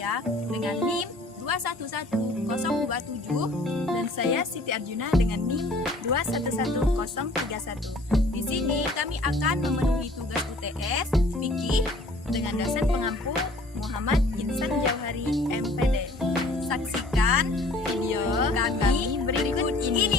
Muhammadiyah dengan NIM 211027 dan saya Siti Arjuna dengan NIM 211031. Di sini kami akan memenuhi tugas UTS fikih dengan dosen pengampu Muhammad Insan Jauhari MPD. Saksikan video kami berikut ini.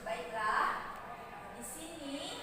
Baiklah, di sini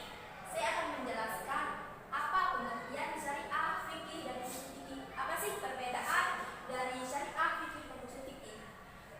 saya akan menjelaskan apa pengertian syariah, fikih, dan usul fikih. Apa sih perbedaan dari syariah, fikih, dan usul fikih?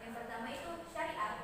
Yang pertama itu syariah.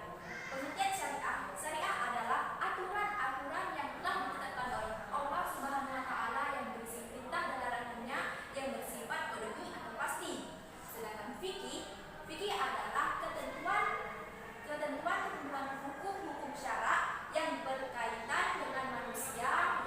Pengertian syariah, syariah adalah aturan-aturan yang telah ditetapkan oleh Allah Subhanahu wa Ta'ala yang berisi perintah dan larangannya yang bersifat qad'i atau pasti. Sedangkan fikih adalah ketentuan hukum-hukum syara yang berkaitan dengan manusia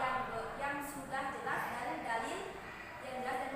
yang sudah jelas dari dalil yang jelas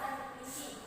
dan terperinci.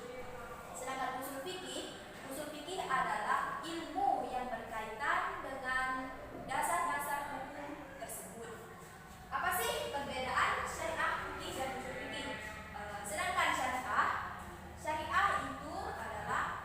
Sedangkan usul fikih adalah ilmu yang berkaitan dengan dasar-dasar hukum tersebut. Apa sih perbedaan syariah, fikih, dan usul fikih? Sedangkan syariah itu adalah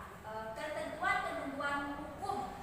ketentuan-ketentuan hukum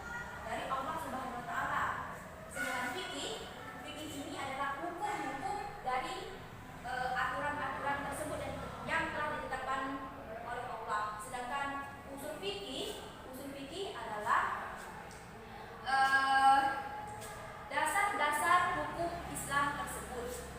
dari Allah Subhanahu wa Ta'ala. Sedangkan fikih ini adalah hukum-hukum dari aturan-aturan tersebut yang telah ditetapkan oleh Allah. Sedangkan usul fikih adalah dasar-dasar hukum Islam tersebut.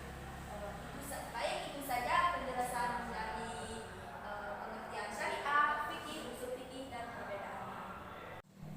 Itu saja penjelasan dari pengertian syariah, fikih, usul fikih, dan perbedaannya.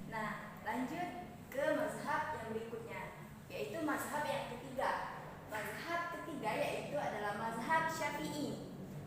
Nah, lanjut ke mazhab yang berikutnya, yaitu mazhab yang ketiga. Mazhab ketiga yaitu adalah mazhab Syafi'i.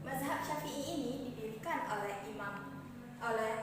Mazhab Syafi'i ini didirikan oleh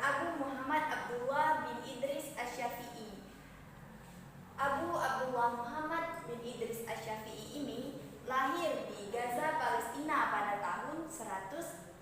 Abu Muhammad Abdullah bin Idris Asy-Syafi'i. Abu Abdullah Muhammad bin Idris Asy-Syafi'i ini lahir di Gaza, Palestina pada tahun 150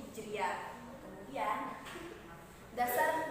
Hijriah. Kemudian dasar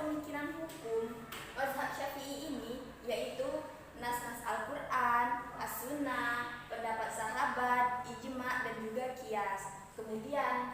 pemikiran hukum mazhab Syafi'i ini yaitu nas-nas Al-Quran, As-Sunnah, pendapat sahabat, ijma, dan juga qiyas. Kemudian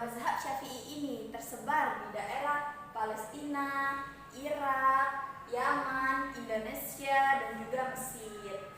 mazhab Syafi'i ini tersebar di daerah Palestina, Irak, Yaman, Indonesia, dan juga Mesir.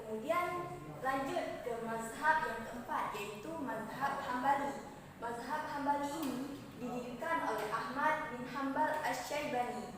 Kemudian lanjut ke mazhab yang keempat, yaitu mazhab Hambali. Mazhab Hambali ini didirikan oleh Ahmad bin Hanbal Asy-Syaibani.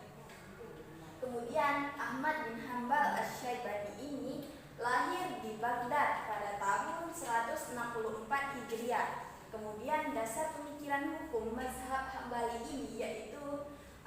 Kemudian Ahmad bin Hanbal Asy-Syaibani ini lahir di Baghdad pada tahun 164 Hijriah. Kemudian dasar pemikiran hukum mazhab Hambali ini yaitu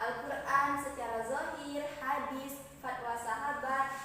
Al-Quran secara zahir, hadis, fatwa sahabat.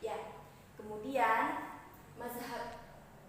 Ya. Kemudian mazhab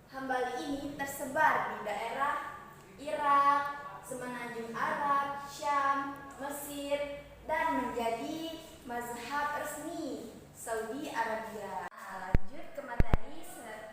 Hambali ini tersebar di daerah Irak, Semenanjung Arab, Syam, Mesir, dan menjadi mazhab resmi Saudi Arabia. Nah, lanjut ke materi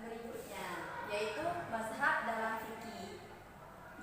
berikutnya, yaitu mazhab dalam fikih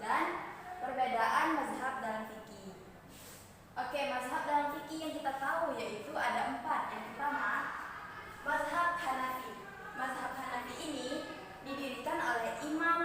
dan perbedaan mazhab dalam fikih. Oke, mazhab dalam fikih yang kita tahu yaitu ada 4. Yang pertama, mazhab Hanafi. Mazhab Hanafi ini didirikan oleh Imam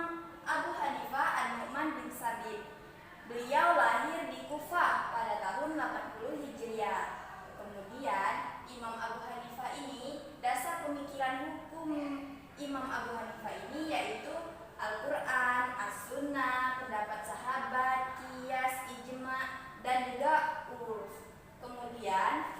Abu Hanifah An-Nu'man bin Sabit. Beliau lahir di Kufah pada tahun 80 Hijriah. Kemudian Imam Abu Hanifah ini, dasar pemikiran hukum Imam Abu Hanifah ini yaitu Al-Quran, As-Sunnah, pendapat sahabat, qiyas, ijma, dan juga uruf. Kemudian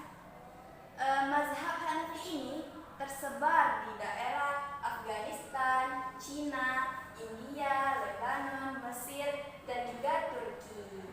mazhab Hanafi ini tersebar di daerah Afghanistan, Cina, India, Lebanon, Mesir, dan juga Turki.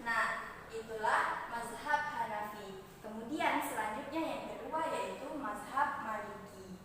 Nah, itulah mazhab Hanafi. Kemudian selanjutnya yang kedua yaitu mazhab Maliki.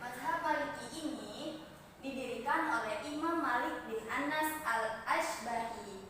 Mazhab Maliki ini didirikan oleh Imam Malik bin Anas al-Ashbahi.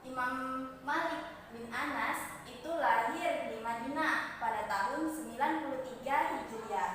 Imam Malik bin Anas itu lahir di Madinah pada tahun 93 Hijriah.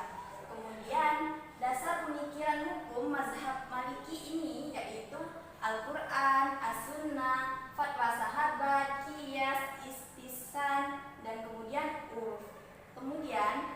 Kemudian dasar pemikiran hukum mazhab Maliki ini yaitu Al-Quran, As-Sunnah, fatwa sahabat, qiyas, istihsan, dan kemudian uruf. Kemudian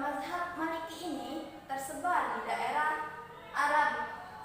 mazhab Maliki ini tersebar di daerah Arab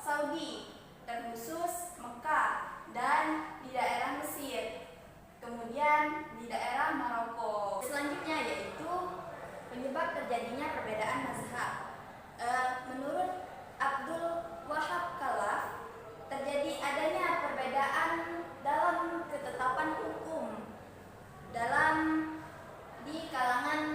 Saudi, terkhusus Mekah,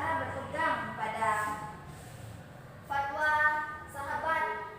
cara berpegang pada fatwa sahabat,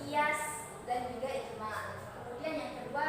qiyas dan juga ijma. Kemudian yang kedua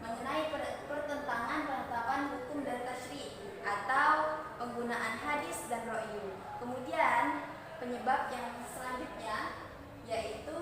mengenai pertentangan penetapan hukum dan tasyri' atau penggunaan hadis dan ra'yu. Kemudian penyebab yang selanjutnya yaitu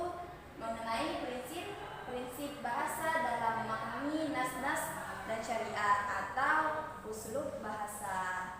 mengenai prinsip bahasa dalam memahami nas-nas dan syariat atau uslub bahasa.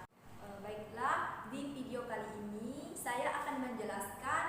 Baiklah, di video kali ini saya akan menjelaskan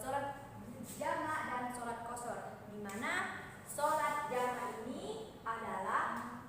sholat jamak dan sholat qashar, di mana sholat jamak ini adalah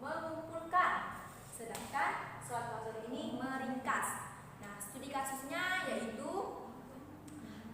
mengumpulkan, sedangkan sholat qashar ini meringkas. Nah, studi kasusnya yaitu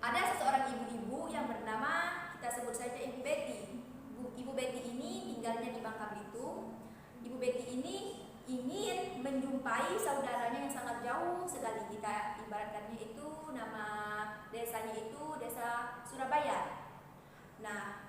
ada seseorang ibu-ibu yang bernama, kita sebut saja Ibu Betty. Ibu Betty ini tinggalnya di Bangka Belitung. Ibu Betty ini ingin menjumpai saudaranya yang sangat jauh sekali. Kita ibaratkannya itu nama desanya itu desa Surabaya. Nah,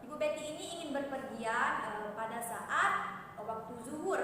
Ibu Betty ini ingin berpergian pada saat waktu zuhur.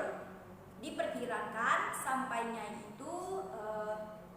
Diperkirakan sampainya itu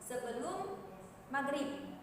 sebelum maghrib.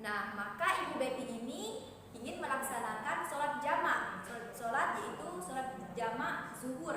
Nah, maka Ibu Betty ini ingin melaksanakan sholat jamak. Sholat yaitu sholat jamak zuhur,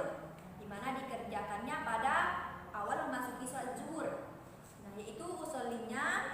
di mana dikerjakannya pada awal memasuki sholat zuhur. Nah, yaitu usollinya,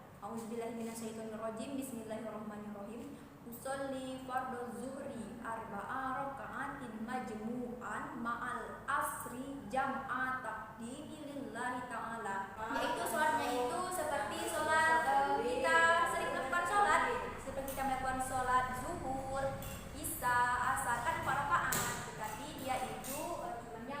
auzubillahiminasyaitonirrajim, bismillahirrahmanirrahim. Usolli fardhu zuhri arba'a raka'atin majmu'an ma'al asri jam'a taqdimi lillahi ta'ala. Yaitu sholatnya itu seperti sholat kita sering melakukan sholat, seperti kita melakukan sholat zuhur, isya, asar, kan 4 rakaat, tetapi dia itu imamnya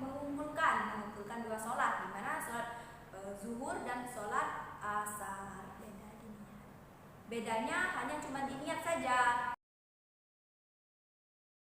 mengumpulkan dua sholat, di mana sholat zuhur dan sholat asar. Bedanya hanya cuma di niat saja.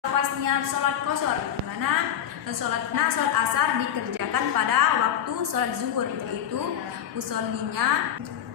Pas niat sholat qashar, di mana sholat asar dikerjakan pada waktu sholat zuhur, yaitu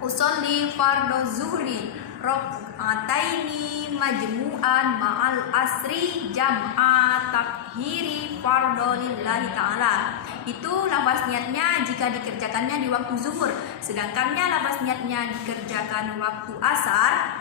usolli fardhu zuhri raka'ataini majmu'an ma'al asri jam'a takhiri fardhu lillahi ta'ala. Itu lafaz niatnya jika dikerjakannya di waktu zuhur, sedangkannya lafaz niatnya dikerjakan waktu asar.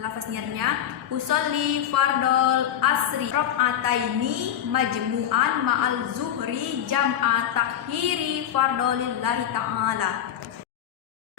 Lafaz niatnya usolli fardhu asri raka'ataini majmu'an ma'al zuhri jam'a takhiri fardhu lillahi ta'ala.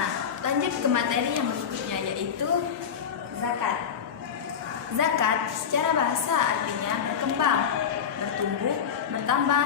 Nah, lanjut ke materi yang berikutnya, yaitu zakat. Zakat secara bahasa artinya berkembang, bertumbuh, bertambah,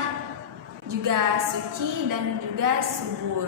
juga suci dan juga subur.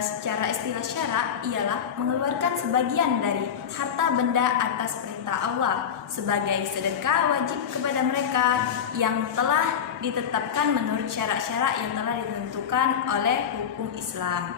Secara istilah syara ialah mengeluarkan sebagian dari harta benda atas perintah Allah sebagai sedekah wajib kepada mereka yang telah ditetapkan menurut syarak-syarak yang telah ditentukan oleh hukum Islam.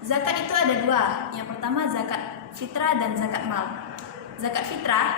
Zakat itu ada dua. Yang pertama zakat fitrah dan zakat mal. Zakat fitrah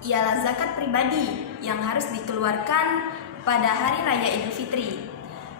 ialah zakat pribadi yang harus dikeluarkan pada hari raya Idul Fitri.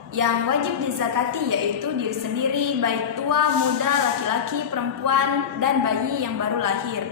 Yang wajib dizakati yaitu diri sendiri, baik tua, muda, laki-laki, perempuan, dan bayi yang baru lahir.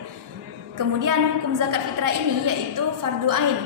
Kemudian hukum zakat fitrah ini yaitu fardu ain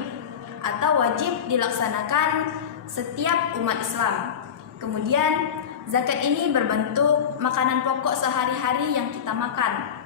atau wajib dilaksanakan setiap umat Islam. Kemudian zakat ini berbentuk makanan pokok sehari-hari yang kita makan.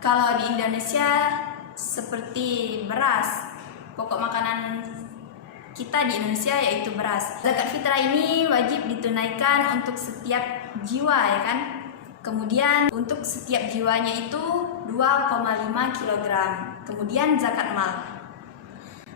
Kalau di Indonesia seperti beras, pokok makanan kita di Indonesia yaitu beras. Zakat fitrah ini wajib ditunaikan untuk setiap jiwa, ya kan? Kemudian untuk setiap jiwanya itu 2,5 kg. Kemudian zakat mal.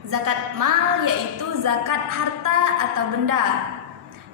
Zakat mal yaitu zakat harta atau benda.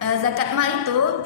Zakat mal itu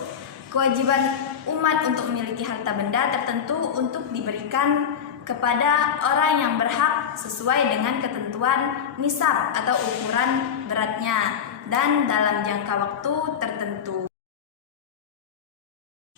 kewajiban umat untuk memiliki harta benda tertentu untuk diberikan kepada orang yang berhak sesuai dengan ketentuan nisab atau ukuran beratnya dan dalam jangka waktu tertentu.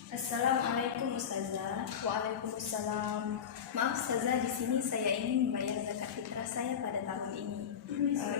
Assalamualaikum Ustazah. Waalaikumsalam. Maaf Ustazah, di sini saya ingin membayar zakat fitrah saya pada tahun ini.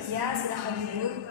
Ya, silahkan duduk.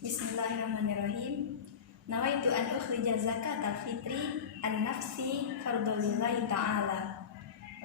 Bismillahirrahmanirrahim. Nawaitu an ukhrija zakat al-fitri an-nafsi fardhulillahi ta'ala.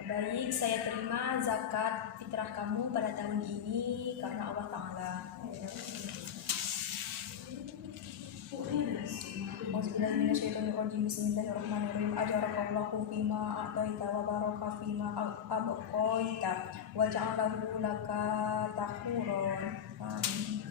Baik, saya terima zakat fitrah kamu pada tahun ini karena Allah Ta'ala. minasyaitonirrajim. Bismillahirrahmanirrahim. Ajarakallahu fima a'taita wa baraka fima abqaita wa ja'alahu laka tahhuran. Amin.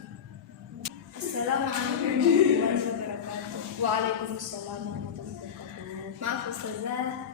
Assalamualaikum warahmatullahi wabarakatuh. Waalaikumsalam warahmatullahi wabarakatuh. Maaf Ustazah,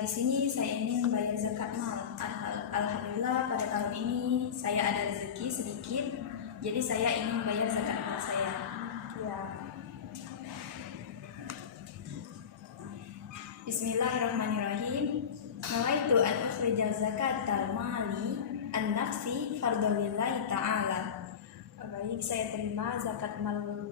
di sini saya ingin bayar zakat mal. Alhamdulillah pada tahun ini saya ada rezeki sedikit, jadi saya ingin bayar zakat mal saya. Ya. Bismillahirrahmanirrahim. Nawaitu an ukhrijal zakatal mali an nafsi fardholillahi ta'ala. Baik, saya terima zakat mal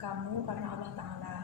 kamu karena Allah Ta'ala.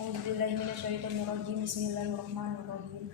A'udzubillahi minasyaitonirrajim. Bismillahirrahmanirrahim.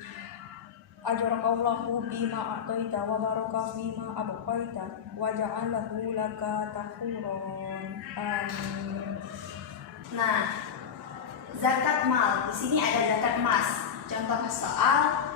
Ajarakallahu bima a'taita wa baraka fima abqaita wa ja'alahu laka tahhuran. Amin. Nah, zakat mal di sini ada zakat emas. Contoh soal,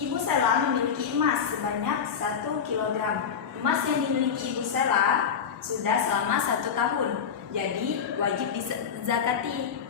Ibu Sela memiliki emas sebanyak 1 kilogram. Emas yang dimiliki Ibu Sela sudah selama 1 tahun, jadi wajib dizakati.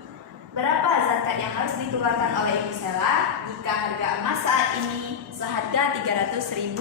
Berapa zakat yang harus dikeluarkan oleh Ibu Sela jika harga emas saat ini seharga 300.000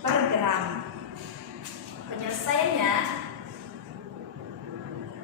per gram? Penyelesaiannya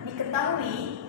diketahui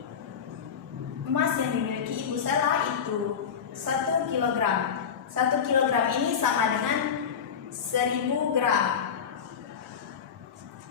emas yang dimiliki Ibu Sela itu 1 kilogram. 1 kilogram ini sama dengan 1000 gram.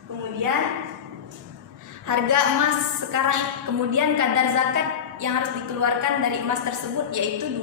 Kemudian harga emas sekarang, kemudian kadar zakat yang harus dikeluarkan dari emas tersebut yaitu 2,5%.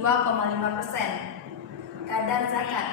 Kadar zakat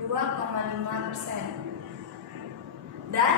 2,5%. Dan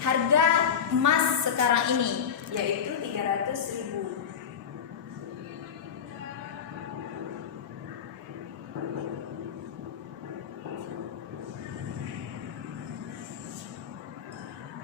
harga emas sekarang ini yaitu 300.000.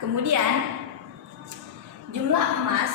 Kemudian jumlah emas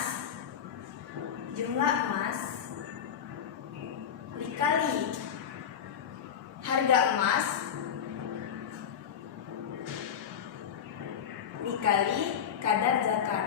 dikali harga emas dikali kadar zakat.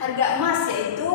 Harga emas yaitu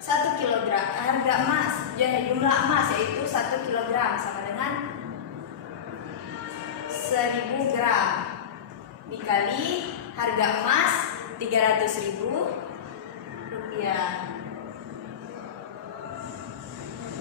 1 kilogram. Harga emas, jumlah emas yaitu 1 kilogram sama dengan 1000 gram dikali harga emas 300.000 rupiah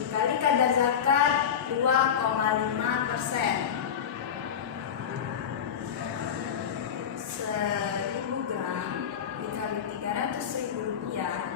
dikali kadar zakat 2,5%. 1000 gram dikali 300.000 rupiah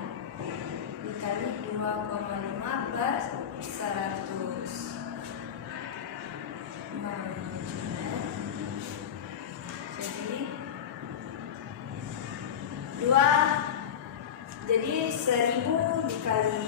dikali 2,5 per 100. Jadi 1000 dikali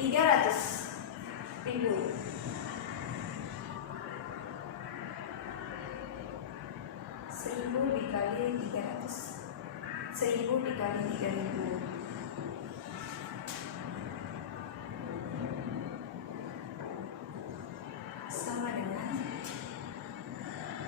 300.000 1000 dikali 3.000 sama dengan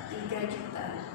3 juta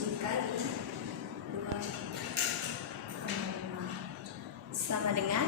dikali 2,5 sama dengan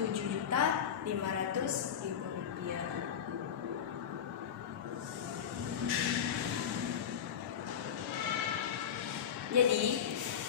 7.500.000 rupiah. Jadi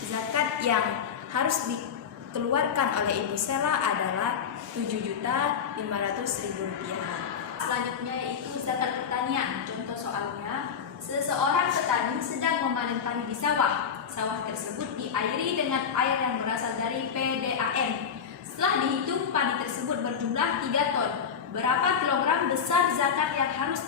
zakat yang harus dikeluarkan oleh Ibu Sela adalah 7.500.000 rupiah. Selanjutnya yaitu zakat pertanian. Contoh soalnya, seseorang petani sedang memanen padi di sawah. Sawah tersebut diairi dengan air yang berasal dari PDAM. Setelah dihitung, padi tersebut berjumlah 3 ton. Berapa kilogram besar zakat yang harus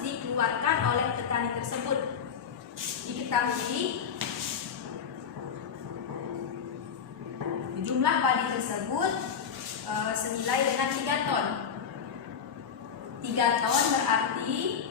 dikeluarkan oleh petani tersebut? Diketahui jumlah padi tersebut senilai dengan 3 ton. 3 ton berarti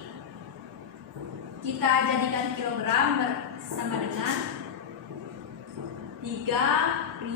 kita jadikan kilogram sama dengan 3.000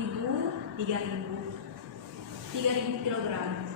kilogram.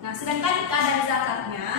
Nah, sedangkan kadar zakatnya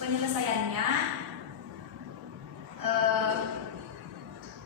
penyelesaiannya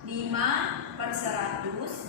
5/100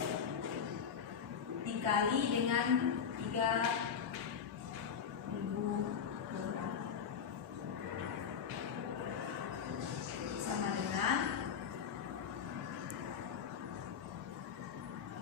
dikali dengan 3.000 gram sama dengan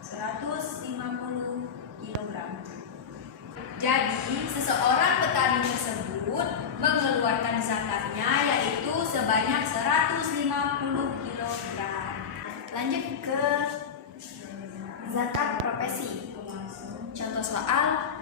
150 kilogram. Jadi seseorang petani tersebut mengeluarkan zakatnya yaitu sebanyak 150 kilogram. Lanjut ke zakat profesi. Contoh soal,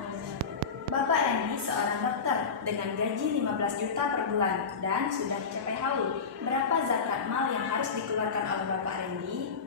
Bapak Randy seorang dokter dengan gaji 15 juta per bulan dan sudah mencapai haul. Berapa zakat mal yang harus dikeluarkan oleh Bapak Randy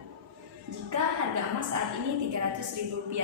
jika harga emas saat ini Rp300.000?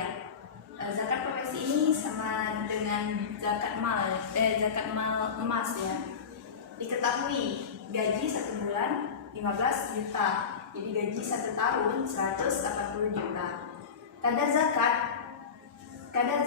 Zakat profesi ini sama dengan zakat mal emas ya. Diketahui gaji 1 bulan 15 juta, jadi gaji 1 tahun 180 juta. Kadar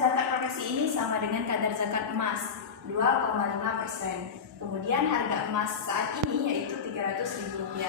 zakat profesi ini sama dengan kadar zakat emas 2,5%. Kemudian harga emas saat ini yaitu Rp300.000.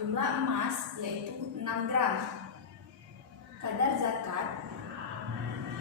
Jumlah emas yaitu 6 gram. Kadar zakat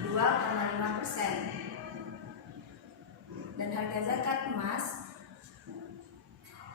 2,5%. Dan harga zakat emas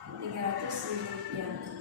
Rp300.000.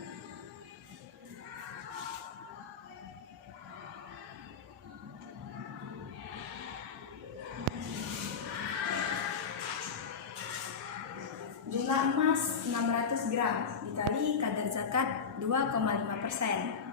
Jumlah emas 600 gram dikali kadar zakat 2,5%.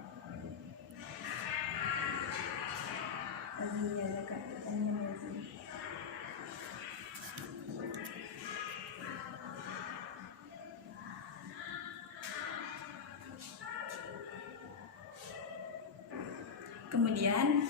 Kemudian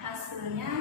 hasilnya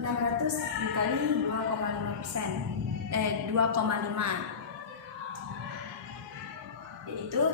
600 dikali 2,5%, 2,5 yaitu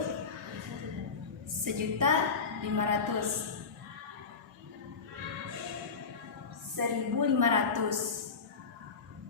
1.500.000.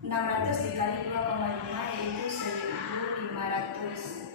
600 dikali 2,5 yaitu 1.500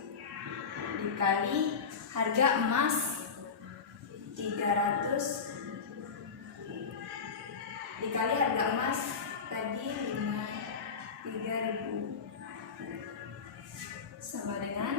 dikali harga emas 300 dikali harga emas tadi 3.000 sama dengan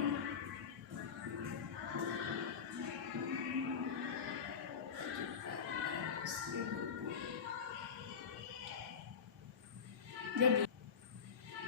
1.500.000.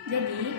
Jadi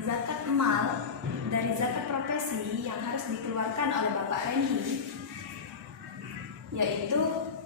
zakat mal dari zakat profesi yang harus dikeluarkan oleh Bapak Randy yaitu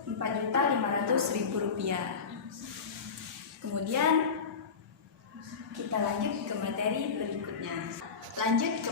Rp4.500.000. Kemudian kita lanjut ke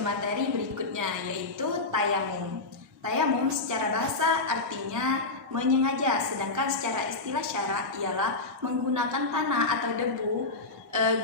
materi berikutnya. Yaitu tayamum. Tayamum secara bahasa artinya menyengaja, sedangkan secara istilah syara ialah menggunakan tanah atau debu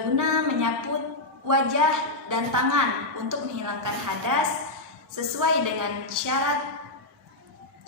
guna menyapu wajah dan tangan untuk menghilangkan hadas sesuai dengan syarat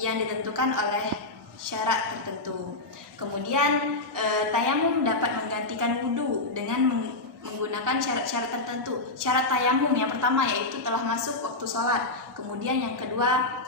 yang ditentukan oleh syarat tertentu. Kemudian tayamum dapat menggantikan wudu dengan menggunakan syarat-syarat tertentu. Syarat tayamum yang pertama yaitu telah masuk waktu sholat. Kemudian yang kedua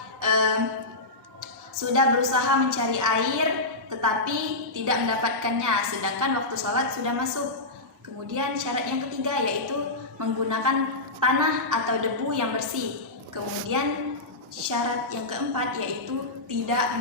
sudah berusaha mencari air tetapi tidak mendapatkannya, sedangkan waktu sholat sudah masuk. Kemudian syarat yang ketiga yaitu menggunakan tanah atau debu yang bersih. Kemudian syarat yang keempat yaitu tidak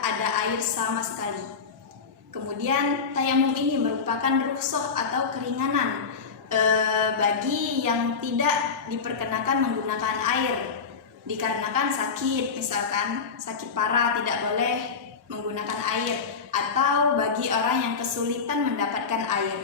ada air sama sekali. Kemudian tayamum ini merupakan rukhsah atau keringanan bagi yang tidak diperkenakan menggunakan air. dikarenakan sakit, misalkan sakit parah tidak boleh menggunakan air, atau bagi orang yang kesulitan mendapatkan air.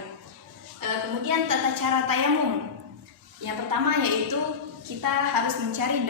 Kemudian tata cara tayamum. Yang pertama yaitu kita harus mencari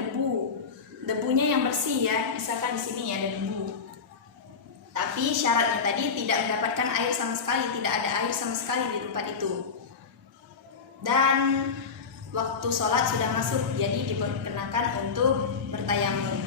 debunya yang bersih ya. Misalkan di sini ada debu. Tapi syaratnya tadi tidak mendapatkan air sama sekali, tidak ada air sama sekali di tempat itu. Dan waktu sholat sudah masuk, jadi diperkenakan untuk bertayamum.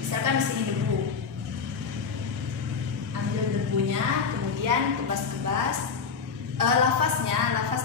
Misalkan di sini debu, ambil debunya, kemudian kebas-kebas. Lafaz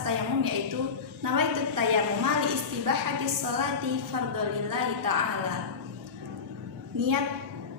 tayamum yaitu nawaitu tayamum li istibahati sholati fardholillahi ta'ala. Niat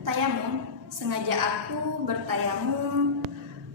tayamum, sengaja aku bertayamum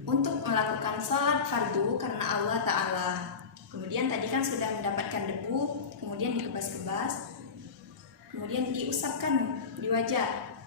untuk melakukan sholat fardu karena Allah Ta'ala. Kemudian tadi kan sudah mendapatkan debu, kemudian dikebas-kebas, kemudian diusapkan di wajah.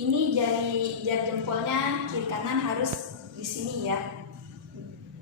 Ini jari jempolnya kiri kanan harus di sini ya,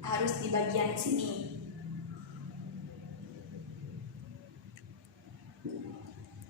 harus di bagian sini.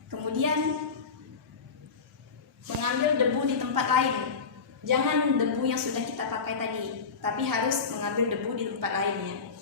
Kemudian mengambil debu di tempat lain. Jangan debu yang sudah kita pakai tadi, tapi harus mengambil debu di tempat lainnya.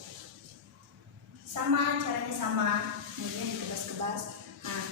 Sama, caranya sama. Kemudian dikebas-kebas. Nah,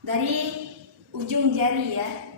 dari ujung jari ya.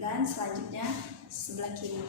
Dan selanjutnya sebelah kiri.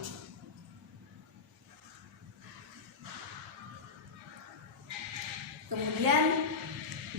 Kemudian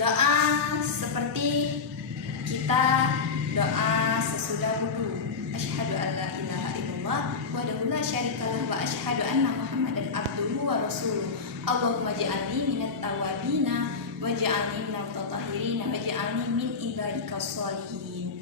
doa seperti kita doa sesudah wudu. Asyhadu an la ilaha illallah wahdahu la syarikalah wa asyhadu anna Muhammadan abduhu wa rasuluh. Allahumma ja'alni minat tawabina wa ja'alni minal mutatahhirina wa ja'alni min ibadikas sholihin.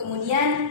Kemudian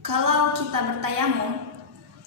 kalau kita bertayamum,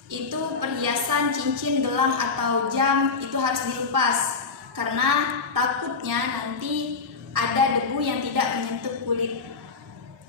itu perhiasan, cincin, gelang atau jam itu harus dilepas karena takutnya nanti ada debu yang tidak menyentuh kulit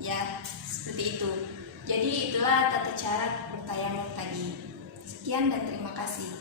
ya, seperti itu. Jadi itulah tata cara bertayamum tadi. Sekian dan terima kasih.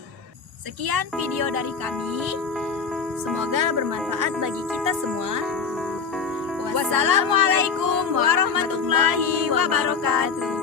Sekian video dari kami. Semoga bermanfaat bagi kita semua. Wassalamualaikum warahmatullahi wabarakatuh.